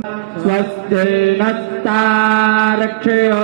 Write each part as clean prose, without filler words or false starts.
स्वस्ति नस्तारक्षयो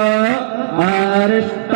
अरिष्टानेमिः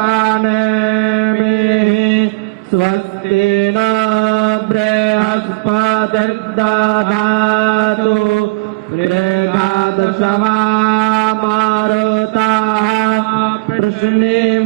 स्वस्ति न बृहस्पतिर्दधातु मृगादशमामरुताः पृश्निमातराः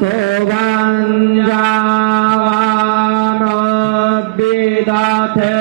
सोभञ्जावानोद्भिदाथे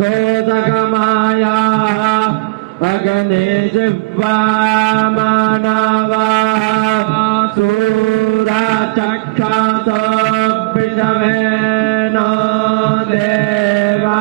खोजगमायाः अग्ने जिह्वामनवः सूरचक्षसो विषमेनो देवा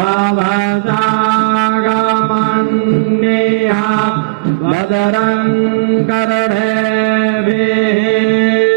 अवसागमन्यः भद्रं कर्णेभिः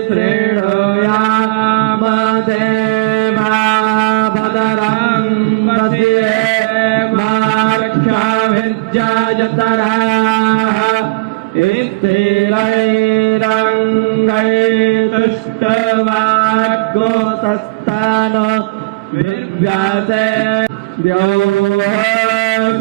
श्रेणुयामदेवा भद्रं वसेमार्क्षाभिर्जयतराः स्थिरैरङ्गैतुष्टवाग्गोतस्तानो विव्यासे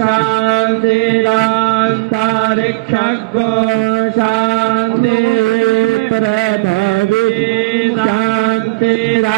शान्तिरान्तरिक्षगो शान्ति पृथिवी शान्तिरापः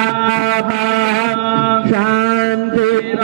शान्तिरोषधयः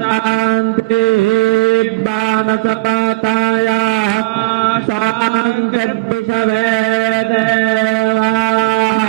शान्तिः बाणसपतयः शान्तिर्विषवे देवाः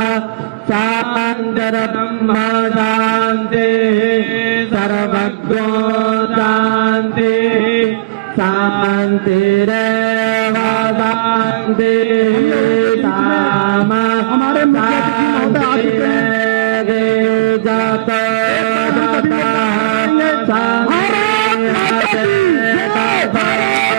शान्तिर्ब्रह्म शान्तिः सर्वज्ञो शान्तिः शान्तिरेव शान्तिः हमारे मुख्य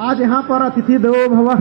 आज यहाँ पर अतिथि देवो भव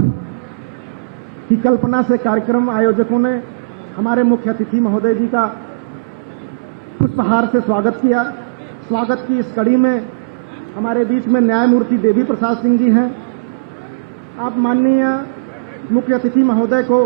की कल्पना से कार्यक्रम आयोजकों ने हमारे मुख्य अतिथि महोदय जी का पुष्पहार से स्वागत किया। स्वागत की इस कड़ी में हमारे बीच में न्यायमूर्ति देवी प्रसाद सिंह जी हैं। आप माननीय मुख्य अतिथि महोदय को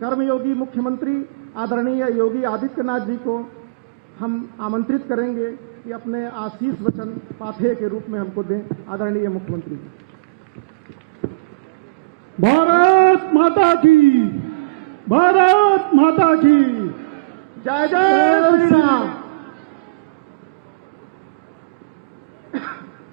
कर्मयोगी मुख्यमंत्री आदरणीय योगी आदित्यनाथ जी को हम आमंत्रित करेंगे कि अपने आशीष वचन पाथेय के रूप में हमको दें। आदरणीय मुख्यमंत्री जी। भारत माता की, भारत माता की जय जय श्री राम।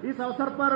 इस अवसर पर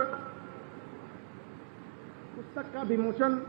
पुस्तक का विमोचन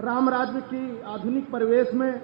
राम राज्य की आधुनिक परिवेश में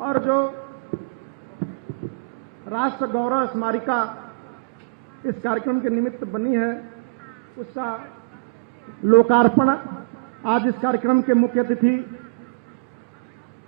और जो राष्ट्र गौरव स्मारिका इस कार्यक्रम के निमित्त बनी है उसका लोकार्पण आज इस कार्यक्रम के मुख्य अतिथि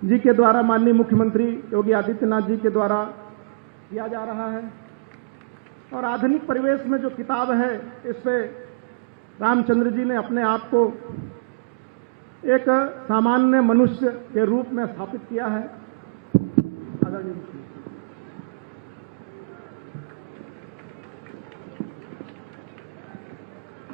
जी के द्वारा माननीय मुख्यमंत्री योगी आदित्यनाथ जी के द्वारा किया जा रहा है। और आधुनिक परिवेश में जो किताब है इस पे रामचंद्र जी ने अपने आप को एक सामान्य मनुष्य के रूप में स्थापित किया है।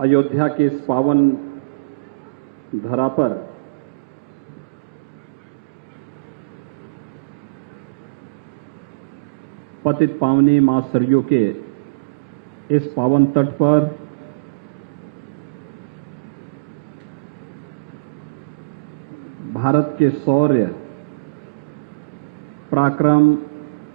अयोध्या के इस पावन धरा पर पतित पावनी मां सरयू के इस पावन तट पर भारत के शौर्य, पराक्रम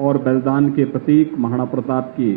और बलिदान के प्रतीक महाराणा प्रताप की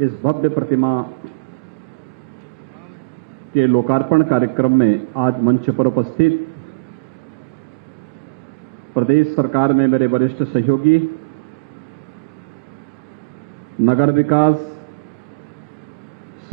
इस भव्य प्रतिमा के लोकार्पण कार्यक्रम में आज मंच पर उपस्थित प्रदेश सरकार में मेरे वरिष्ठ सहयोगी, नगर विकास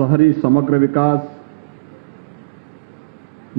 शहरी समग्र विकास,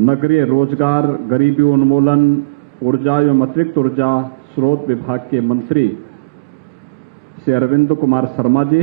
नगरीय रोजगार, गरीबी उन्मूलन, ऊर्जा एवं अतिरिक्त ऊर्जा स्रोत विभाग के मंत्री श्री अरविंद कुमार शर्मा जी,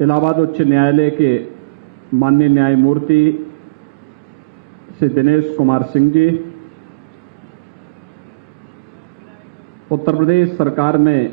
इलाहाबाद उच्च न्यायालय के माननीय न्यायमूर्ति श्री दिनेश कुमार सिंह जी, उत्तर प्रदेश सरकार में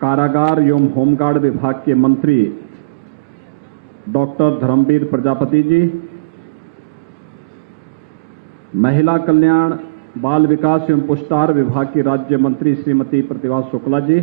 कारागार एवं होमगार्ड विभाग के मंत्री डॉक्टर धर्मवीर प्रजापति जी, महिला कल्याण, बाल विकास एवं पुष्टाहार विभाग की राज्य मंत्री श्रीमती प्रतिभा शुक्ला जी,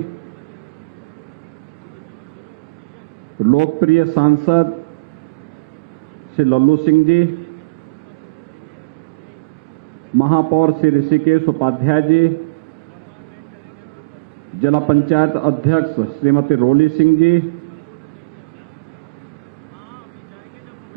लोकप्रिय सांसद श्री लल्लू सिंह जी, महापौर श्री ऋषिकेश उपाध्याय जी, जिला पंचायत अध्यक्ष श्रीमती रोली सिंह जी,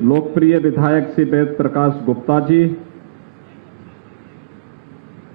लोकप्रिय विधायक श्री वेद प्रकाश गुप्ता जी,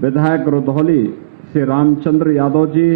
विधायक रुधौली श्री रामचंद्र यादव जी,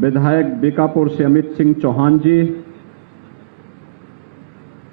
विधायक बीकापुर से अमित सिंह चौहान जी,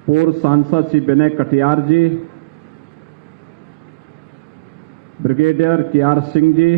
पूर्व सांसद श्री विनय कटियार जी, ब्रिगेडियर केआर सिंह जी,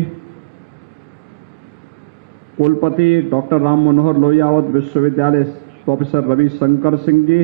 कुलपति डॉक्टर राम मनोहर लोहिया विश्वविद्यालय प्रोफेसर रविशंकर सिंह जी,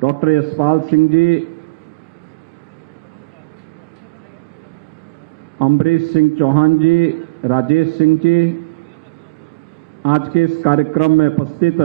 डॉक्टर यशपाल सिंह जी, अम्बरीश सिंह चौहान जी, राजेश सिंह जी, आज के इस कार्यक्रम में उपस्थित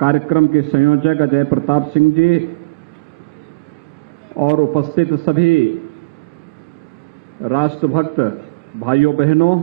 कार्यक्रम के संयोजक अजय प्रताप सिंह जी और उपस्थित सभी राष्ट्रभक्त भाइयों बहनों,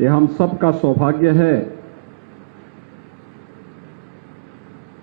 ये हम सबका सौभाग्य है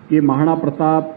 कि महाराणा प्रताप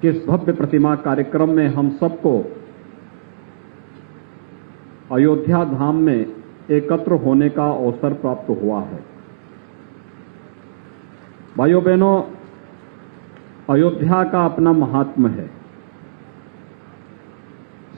के इस भव्य प्रतिमा कार्यक्रम में हम सबको अयोध्या धाम में एकत्र होने का अवसर प्राप्त हुआ है। भाइयों बहनों, अयोध्या का अपना महात्म्य है।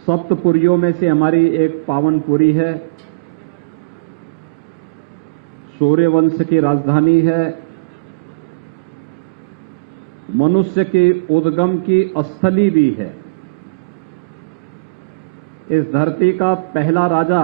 सप्तपुरियों में से हमारी एक पावनपुरी है, सूर्यवंश की राजधानी है, मनुष्य के उद्गम की स्थली भी है। इस धरती का पहला राजा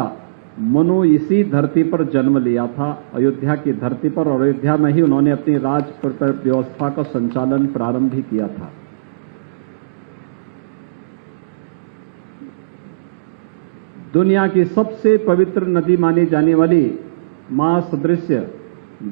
मनु इसी धरती पर जन्म लिया था, अयोध्या की धरती पर, और अयोध्या में ही उन्होंने अपनी राज व्यवस्था का संचालन प्रारंभ भी किया था। दुनिया की सबसे पवित्र नदी मानी जाने वाली मां सदृश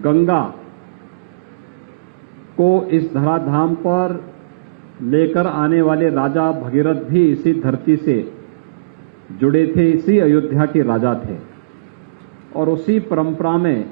गंगा को इस धराधाम पर लेकर आने वाले राजा भगीरथ भी इसी धरती से जुड़े थे, इसी अयोध्या के राजा थे। और उसी परंपरा में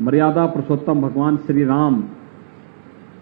मर्यादा पुरुषोत्तम भगवान श्री राम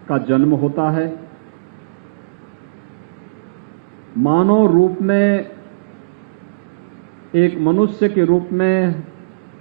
का जन्म होता है। मानव रूप में, एक मनुष्य के रूप में,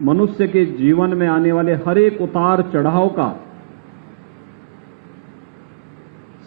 मनुष्य के जीवन में आने वाले हर एक उतार चढ़ाव का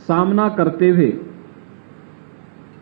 सामना करते हुए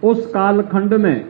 उस कालखंड में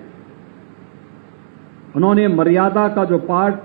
उन्होंने मर्यादा का जो पाठ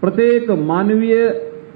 प्रत्येक मानवीय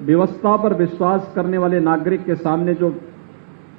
व्यवस्था पर विश्वास करने वाले नागरिक के सामने जो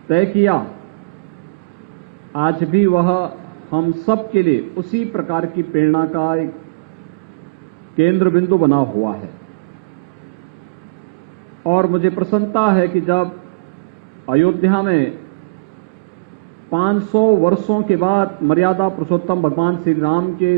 तय किया, आज भी वह हम सब के लिए उसी प्रकार की प्रेरणा का एक केंद्र बिंदु बना हुआ है। और मुझे प्रसन्नता है कि जब अयोध्या में 500 वर्षों के बाद मर्यादा पुरुषोत्तम भगवान श्री राम के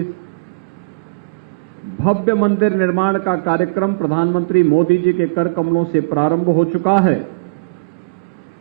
भव्य मंदिर निर्माण का कार्यक्रम प्रधानमंत्री मोदी जी के कर कमलों से प्रारंभ हो चुका है।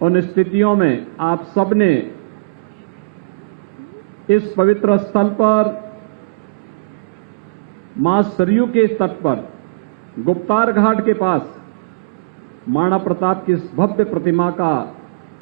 उन स्थितियों में आप सबने इस पवित्र स्थल पर, मां सरयू के तट पर, गुप्तार घाट के पास महाराणा प्रताप की इस भव्य प्रतिमा का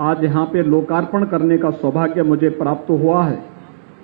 आज यहां पे लोकार्पण करने का सौभाग्य मुझे प्राप्त हुआ है।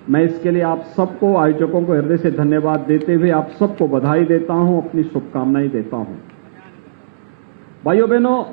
मैं इसके लिए आप सबको, आयोजकों को हृदय से धन्यवाद देते हुए आप सबको बधाई देता हूं, अपनी शुभकामनाएं देता हूं। भाइयों बहनों,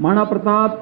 महाराणा प्रताप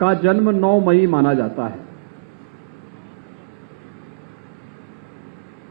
का जन्म 9 मई माना जाता है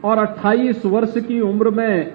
और 28 वर्ष की उम्र में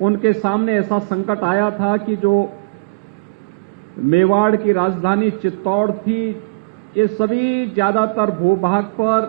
उनके सामने ऐसा संकट आया था कि जो मेवाड़ की राजधानी चित्तौड़ थी, ये सभी ज्यादातर भूभाग पर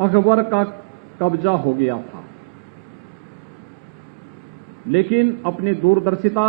अकबर का कब्जा हो गया था। लेकिन अपनी दूरदर्शिता,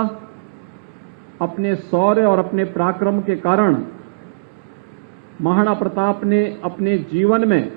अपने शौर्य और अपने पराक्रम के कारण महाराणा प्रताप ने अपने जीवन में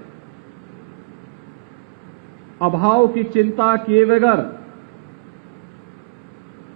अभाव की चिंता किए बगैर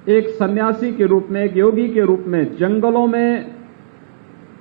एक सन्यासी के रूप में, एक योगी के रूप में जंगलों में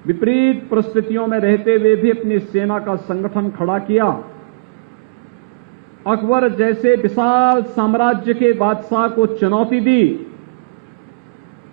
विपरीत परिस्थितियों में रहते हुए भी अपनी सेना का संगठन खड़ा किया। अकबर जैसे विशाल साम्राज्य के बादशाह को चुनौती दी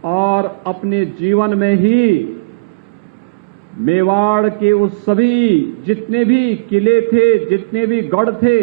और अपने जीवन में ही मेवाड़ के उस सभी जितने भी किले थे, जितने भी गढ़ थे,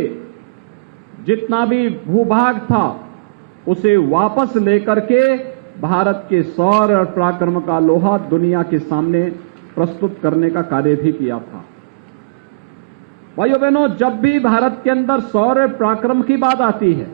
जितना भी भूभाग था, उसे वापस लेकर के भारत के शौर्य और पराक्रम का लोहा दुनिया के सामने प्रस्तुत करने का कार्य भी किया था। भाइयों बहनों, जब भी भारत के अंदर शौर्य पराक्रम की बात आती है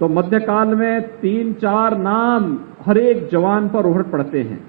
तो मध्यकाल में 3-4 नाम हर एक जवान पर उभर पड़ते हैं।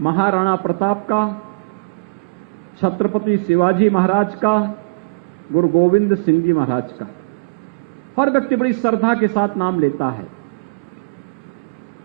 महाराणा प्रताप का, छत्रपति शिवाजी महाराज का, गुरु गोविंद सिंह जी महाराज का। हर व्यक्ति बड़ी श्रद्धा के साथ नाम लेता है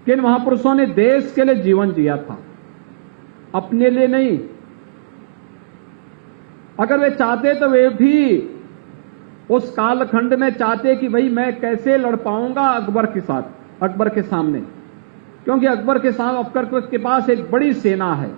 कि इन महापुरुषों ने देश के लिए जीवन जिया था, अपने लिए नहीं। अगर वे चाहते तो वे भी उस कालखंड में चाहते कि भाई मैं कैसे लड़ पाऊंगा अकबर के साथ, अकबर के सामने, क्योंकि अकबर के पास एक बड़ी सेना है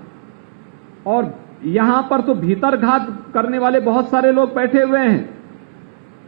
और यहां पर तो भीतर घात करने वाले बहुत सारे लोग बैठे हुए हैं,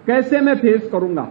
कैसे मैं फेस करूंगा।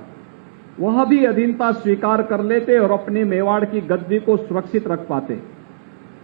वह भी अधीनता स्वीकार कर लेते और अपने मेवाड़ की गद्दी को सुरक्षित रख पाते,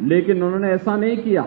लेकिन उन्होंने ऐसा नहीं किया।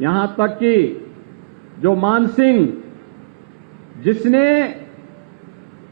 यहां तक कि जो मानसिंह, जिसने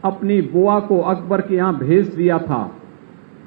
अपनी बुआ को अकबर के यहां भेज दिया था,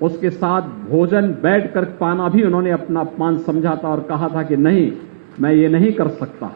उसके साथ भोजन बैठकर पाना भी उन्होंने अपना अपमान समझा था और कहा था कि नहीं, मैं ये नहीं कर सकता।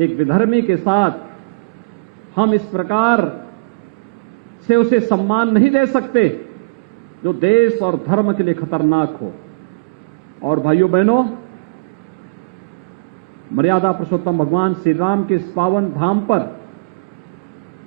एक विधर्मी के साथ हम इस प्रकार से उसे सम्मान नहीं दे सकते जो देश और धर्म के लिए खतरनाक हो। और भाइयों बहनों, मर्यादा पुरुषोत्तम भगवान श्री राम के इस पावन धाम पर,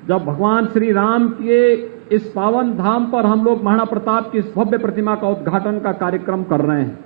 जब भगवान श्री राम के इस पावन धाम पर हम लोग महाराणा प्रताप की इस भव्य प्रतिमा का उद्घाटन का कार्यक्रम कर रहे हैं,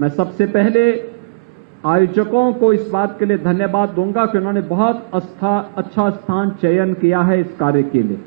मैं सबसे पहले आयोजकों को इस बात के लिए धन्यवाद दूंगा कि उन्होंने बहुत अच्छा स्थान चयन किया है इस कार्य के लिए,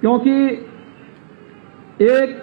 क्योंकि एक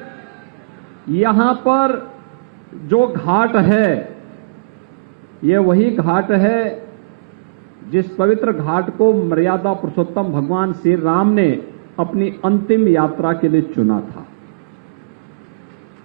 यहां पर जो घाट है, यह वही घाट है जिस पवित्र घाट को मर्यादा पुरुषोत्तम भगवान श्री राम ने अपनी अंतिम यात्रा के लिए चुना था।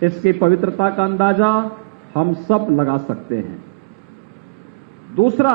इसकी पवित्रता का अंदाजा हम सब लगा सकते हैं। दूसरा,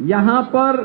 यहां पर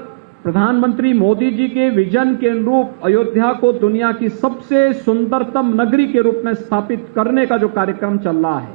प्रधानमंत्री मोदी जी के विजन के अनुरूप अयोध्या को दुनिया की सबसे सुंदरतम नगरी के रूप में स्थापित करने का जो कार्यक्रम चल रहा है,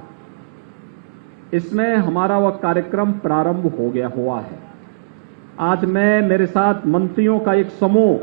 इसमें हमारा वह कार्यक्रम प्रारंभ हो गया हुआ है। आज मैं, मेरे साथ मंत्रियों का एक समूह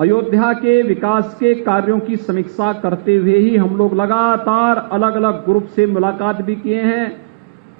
अयोध्या के विकास के कार्यों की समीक्षा करते हुए ही हम लोग लगातार अलग अलग ग्रुप से मुलाकात भी किए हैं,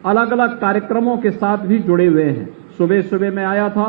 अलग अलग कार्यक्रमों के साथ भी जुड़े हुए हैं। सुबह सुबह मैं आया था,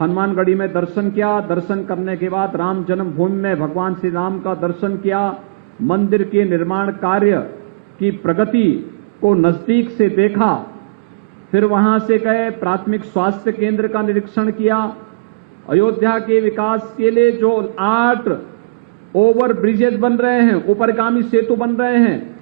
हनुमानगढ़ी में दर्शन किया, दर्शन करने के बाद राम जन्मभूमि में भगवान श्री राम का दर्शन किया, मंदिर के निर्माण कार्य की प्रगति को नजदीक से देखा, फिर वहां से गए प्राथमिक स्वास्थ्य केंद्र का निरीक्षण किया, अयोध्या के विकास के लिए जो 8 ओवर ब्रिजेज बन रहे हैं, ऊपरगामी सेतु बन रहे हैं,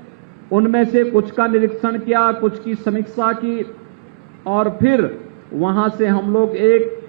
उनमें से कुछ का निरीक्षण किया, कुछ की समीक्षा की, और फिर वहां से हम लोग एक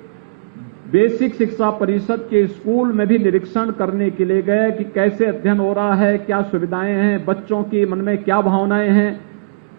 बेसिक शिक्षा परिषद के स्कूल में भी निरीक्षण करने के लिए गए कि कैसे अध्ययन हो रहा है, क्या सुविधाएं हैं, बच्चों की मन में क्या भावनाएं हैं।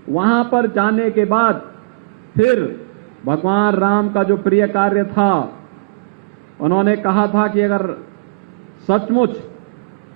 वहां पर जाने के बाद फिर भगवान राम का जो प्रिय कार्य था, उन्होंने कहा था कि अगर सचमुच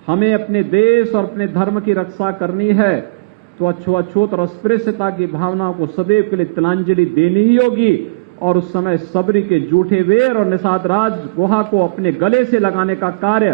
हमें अपने देश और अपने धर्म की रक्षा करनी है तो अछूत और अस्पृश्यता की भावना को सदैव के लिए तिलांजलि देनी ही होगी। और उस समय सबरी के जूठे वेर और निषाद राज गुहा को अपने गले से लगाने का कार्य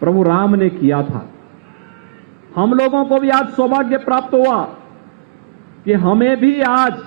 प्रभु राम ने किया था। हम लोगों को भी आज सौभाग्य प्राप्त हुआ कि हमें भी आज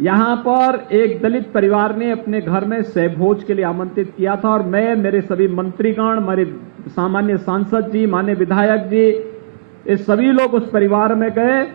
यहां पर एक दलित परिवार ने अपने घर में सहभोज के लिए आमंत्रित किया था और मैं, मेरे सभी मंत्रीगण, हमारे सामान्य सांसद जी, माननीय विधायक जी, ये सभी लोग उस परिवार में गए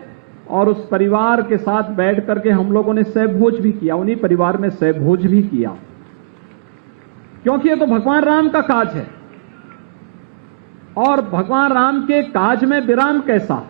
और उस परिवार के साथ बैठ करके हम लोगों ने सहभोज भी किया, उन्हीं परिवार में सहभोज भी किया, क्योंकि ये तो भगवान राम का काज है। और भगवान राम के काज में विराम कैसा,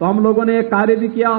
तो हम लोगों ने एक कार्य भी किया।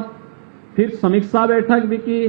फिर समीक्षा बैठक भी की।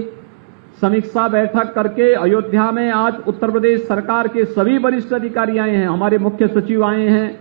समीक्षा बैठक करके अयोध्या में आज उत्तर प्रदेश सरकार के सभी वरिष्ठ अधिकारी आए हैं, हमारे मुख्य सचिव आए हैं,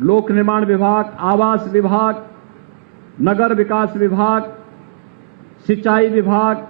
लोक निर्माण विभाग, आवास विभाग, नगर विकास विभाग, सिंचाई विभाग,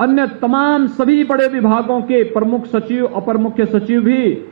अन्य तमाम सभी बड़े विभागों के प्रमुख सचिव, अपर मुख्य सचिव भी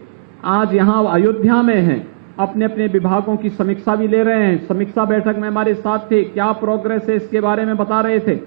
आज यहां अयोध्या में हैं, अपने अपने विभागों की समीक्षा भी ले रहे हैं। समीक्षा बैठक में हमारे साथ थे, क्या प्रोग्रेस है इसके बारे में बता रहे थे।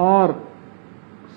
और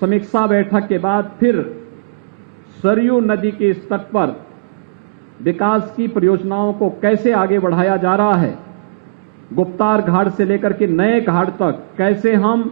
समीक्षा बैठक के बाद फिर सरयू नदी के इस तट पर विकास की परियोजनाओं को कैसे आगे बढ़ाया जा रहा है, गुप्तार घाट से लेकर के नए घाट तक कैसे हम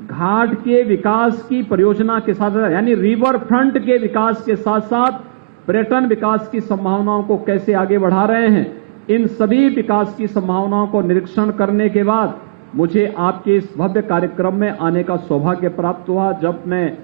घाट के विकास की परियोजना के साथ, यानी रिवर फ्रंट के विकास के साथ साथ पर्यटन विकास की संभावनाओं को कैसे आगे बढ़ा रहे हैं। इन सभी विकास की संभावनाओं को निरीक्षण करने के बाद मुझे आपके इस भव्य कार्यक्रम में आने का सौभाग्य प्राप्त हुआ, जब मैं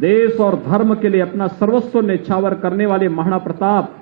देश और धर्म के लिए अपना सर्वस्व न्यौछावर करने वाले महाराणा प्रताप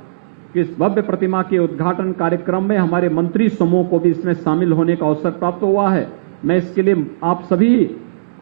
की इस भव्य प्रतिमा के उद्घाटन कार्यक्रम में हमारे मंत्री समूह को भी इसमें शामिल होने का अवसर प्राप्त हुआ है। मैं इसके लिए आप सभी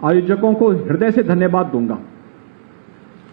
आयोजकों को हृदय से धन्यवाद दूंगा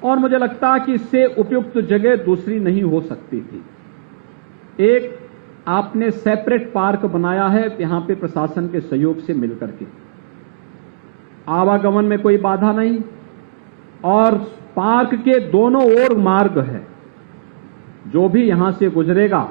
और मुझे लगता है कि इससे उपयुक्त जगह दूसरी नहीं हो सकती थी। एक आपने सेपरेट पार्क बनाया है, यहां पे प्रशासन के सहयोग से मिलकर के, आवागमन में कोई बाधा नहीं और पार्क के दोनों ओर मार्ग है। जो भी यहां से गुजरेगा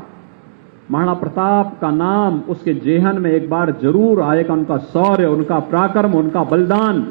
महाराणा प्रताप का नाम उसके जेहन में एक बार जरूर आएगा, उनका शौर्य, उनका पराक्रम, उनका बलिदान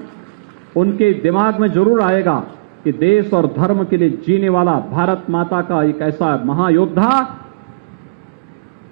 उनके दिमाग में जरूर आएगा कि देश और धर्म के लिए जीने वाला भारत माता का एक ऐसा महायोद्धा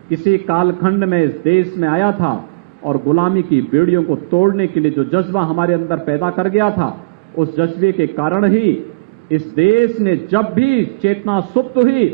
किसी कालखंड में इस देश में आया था और गुलामी की बेड़ियों को तोड़ने के लिए जो जज्बा हमारे अंदर पैदा कर गया था, उस जज्बे के कारण ही इस देश ने जब भी चेतना सुप्त हुई,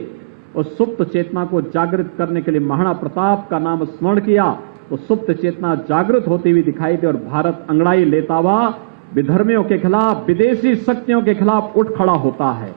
उस सुप्त चेतना को जागृत करने के लिए महाराणा प्रताप का नाम स्मरण किया, तो सुप्त चेतना जागृत होती हुई दिखाई दी और भारत अंगड़ाई लेता हुआ विधर्मियों के खिलाफ, विदेशी शक्तियों के खिलाफ उठ खड़ा होता है।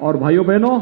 और भाइयों बहनों,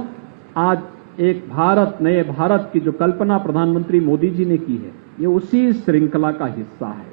आज एक भारत, नए भारत की जो कल्पना प्रधानमंत्री मोदी जी ने की है, ये उसी श्रृंखला का हिस्सा है।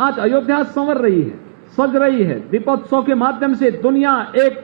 आज अयोध्या संवर रही है, सज रही है। दीपोत्सव के माध्यम से दुनिया एक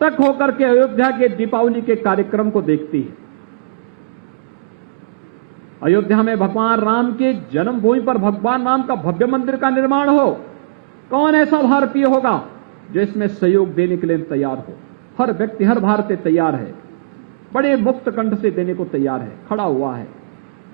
टक होकर के अयोध्या के दीपावली के कार्यक्रम को देखती है। अयोध्या में भगवान राम के जन्मभूमि पर भगवान राम का भव्य मंदिर का निर्माण हो, कौन ऐसा भारतीय होगा जो इसमें सहयोग देने के लिए तैयार हो। हर व्यक्ति, हर भारतीय तैयार है, बड़े मुक्त कंठ से देने को तैयार है, खड़ा हुआ है।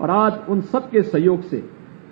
और आज उन सबके सहयोग से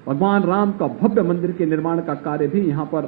भगवान राम का भव्य मंदिर के निर्माण का कार्य भी यहां पर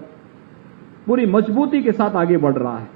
पूरी मजबूती के साथ आगे बढ़ रहा है।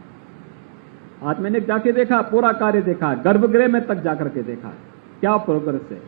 आज मैंने जाके देखा, पूरा कार्य देखा, गर्भगृह में तक जाकर के देखा, क्या प्रोग्रेस है,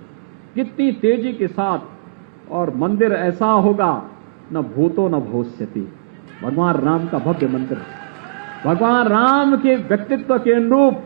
कितनी तेजी के साथ। और मंदिर ऐसा होगा न भूतो न भविष्यति, भगवान राम का भव्य मंदिर, भगवान राम के व्यक्तित्व के अनुरूप,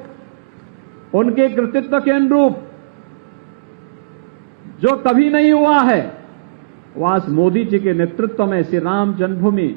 उनके कृतित्व के अनुरूप जो कभी नहीं हुआ है, वो आज मोदी जी के नेतृत्व में श्री राम जन्मभूमि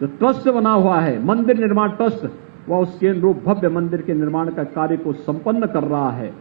जो ट्रस्ट बना हुआ है, मंदिर निर्माण ट्रस्ट, वह उसके अनुरूप भव्य मंदिर के निर्माण का कार्य को संपन्न कर रहा है।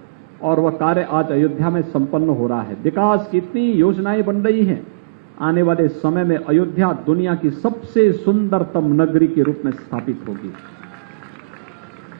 और वह कार्य आज अयोध्या में संपन्न हो रहा है। विकास की इतनी योजनाएं बन रही हैं, आने वाले समय में अयोध्या दुनिया की सबसे सुंदरतम नगरी के रूप में स्थापित होगी।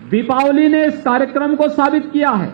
दीपावली ने इस कार्यक्रम को साबित किया है।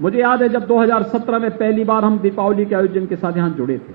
मुझे याद है जब 2017 में पहली बार हम दीपावली के आयोजन के साथ यहां जुड़े थे,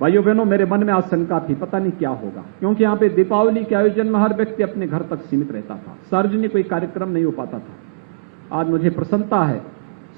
भाइयों बहनों, मेरे मन में आशंका थी, पता नहीं क्या होगा, क्योंकि यहाँ पे दीपावली के आयोजन में हर व्यक्ति अपने घर तक सीमित रहता था, सार्वजनिक कोई कार्यक्रम नहीं हो पाता था। आज मुझे प्रसन्नता है,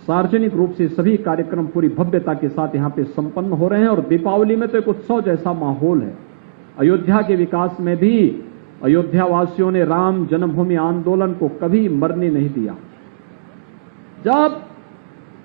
सार्वजनिक रूप से सभी कार्यक्रम पूरी भव्यता के साथ यहाँ पे संपन्न हो रहे हैं और दीपावली में तो एक उत्सव जैसा माहौल है। अयोध्या के विकास में भी अयोध्या वासियों ने राम जन्मभूमि आंदोलन को कभी मरने नहीं दिया। जब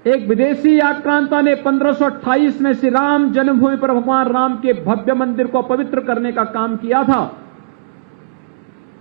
एक विदेशी आक्रांता ने 1528 में श्री राम जन्मभूमि पर भगवान राम के भव्य मंदिर को पवित्र करने का काम किया था,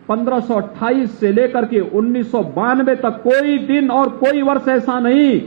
1528 से लेकर के 1992 तक कोई दिन और कोई वर्ष ऐसा नहीं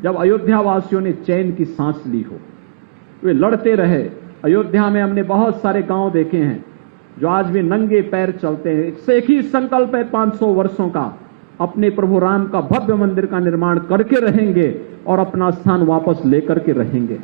जब अयोध्या वासियों ने चैन की सांस ली हो। वे लड़ते रहे। अयोध्या में हमने बहुत सारे गांव देखे हैं जो आज भी नंगे पैर चलते हैं। एक ही संकल्प है 500 वर्षों का, अपने प्रभु राम का भव्य मंदिर का निर्माण करके रहेंगे और अपना स्थान वापस लेकर के रहेंगे।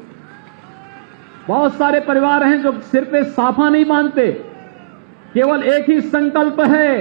बहुत सारे परिवार हैं जो सिर पे साफा नहीं बांधते, केवल एक ही संकल्प है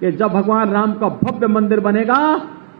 कि जब भगवान राम का भव्य मंदिर बनेगा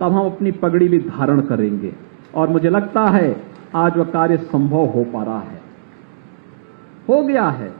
तब हम अपनी पगड़ी भी धारण करेंगे। और मुझे लगता है आज वह कार्य संभव हो पा रहा है, हो गया है।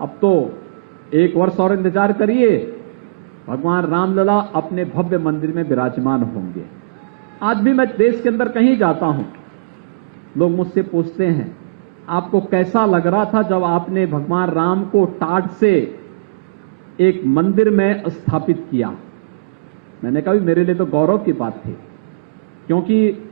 अब तो एक वर्ष और इंतजार करिए, भगवान रामलला अपने भव्य मंदिर में विराजमान होंगे। आज भी मैं देश के अंदर कहीं जाता हूं, लोग मुझसे पूछते हैं आपको कैसा लग रहा था जब आपने भगवान राम को टाट से एक मंदिर में स्थापित किया। मैंने कहा मेरे लिए तो गौरव की बात थी, क्योंकि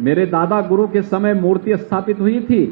मेरे दादा गुरु के समय मूर्ति स्थापित हुई थी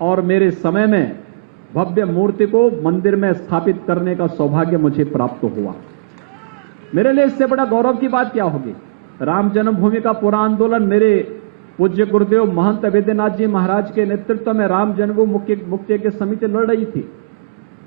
और मेरे समय में भव्य मूर्ति को मंदिर में स्थापित करने का सौभाग्य मुझे प्राप्त हुआ। मेरे लिए इससे बड़ा गौरव की बात क्या होगी। राम जन्मभूमि का पूरा आंदोलन मेरे पूज्य गुरुदेव महंत अवैधनाथ जी महाराज के नेतृत्व में राम जन्मभूमि मुक्ति के समिति लड़ रही थी,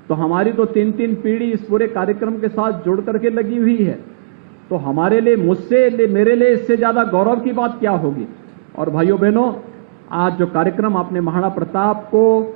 तो हमारी तो 3-3 पीढ़ी इस पूरे कार्यक्रम के साथ जुड़ करके लगी हुई है। तो हमारे लिए, मेरे लिए इससे ज्यादा गौरव की बात क्या होगी। और भाइयों बहनों, आज जो कार्यक्रम आपने महाराणा प्रताप को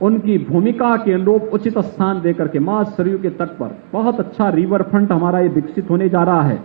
उनकी भूमिका के अनुरूप उचित स्थान देकर के मां सरयू के तट पर बहुत अच्छा रिवर फ्रंट हमारा ये विकसित होने जा रहा है।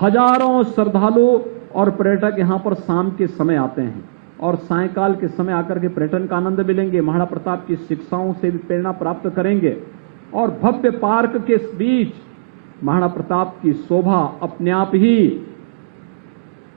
हजारों श्रद्धालु और पर्यटक यहां पर शाम के समय आते हैं और सायंकाल के समय आकर के पर्यटन का आनंद मिलेंगे, महाराणा प्रताप की शिक्षाओं से भी प्रेरणा प्राप्त करेंगे और भव्य पार्क के बीच महाराणा प्रताप की शोभा अपने आप ही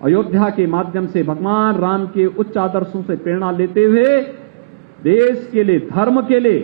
अयोध्या के माध्यम से भगवान राम के उच्च आदर्शों से प्रेरणा लेते हुए देश के लिए, धर्म के लिए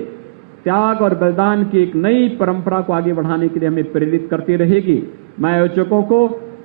त्याग और बलिदान की एक नई परंपरा को आगे बढ़ाने के लिए हमें प्रेरित करती रहेगी। मैं आयोजकों को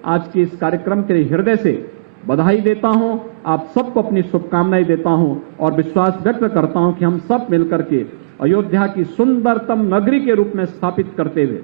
आज के इस कार्यक्रम के लिए हृदय से बधाई देता हूं, आप सबको अपनी शुभकामनाएं देता हूं और विश्वास व्यक्त करता हूं कि हम सब मिलकर के अयोध्या की सुंदरतम नगरी के रूप में स्थापित करते हुए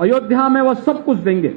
अयोध्या में वह सब कुछ देंगे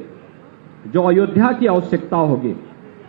जो अयोध्या की आवश्यकता होगी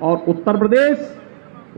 और उत्तर प्रदेश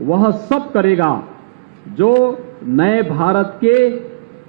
वह सब करेगा जो नए भारत के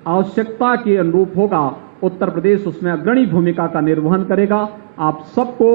आवश्यकता के अनुरूप होगा। उत्तर प्रदेश उसमें अग्रणी भूमिका का निर्वहन करेगा। आप सबको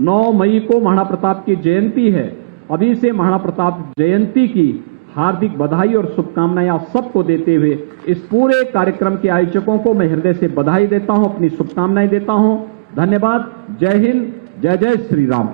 9 मई को महाराणा प्रताप की जयंती है, अभी से महाराणा प्रताप जयंती की हार्दिक बधाई और शुभकामनाएं आप सबको देते हुए इस पूरे कार्यक्रम के आयोजकों को मैं हृदय से बधाई देता हूं, अपनी शुभकामनाएं देता हूं। धन्यवाद। जय हिंद, जय जय श्री राम।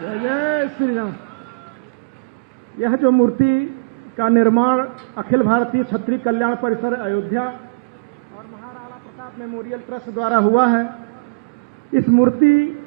जय जय श्री राम। यह जो मूर्ति का निर्माण अखिल भारतीय क्षत्रिय कल्याण परिषद अयोध्या और महाराणा प्रताप मेमोरियल ट्रस्ट द्वारा हुआ है, इस मूर्ति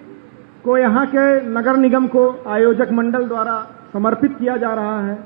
को यहाँ के नगर निगम को आयोजक मंडल द्वारा समर्पित किया जा रहा है।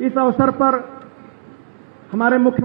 इस अवसर पर हमारे मुख्य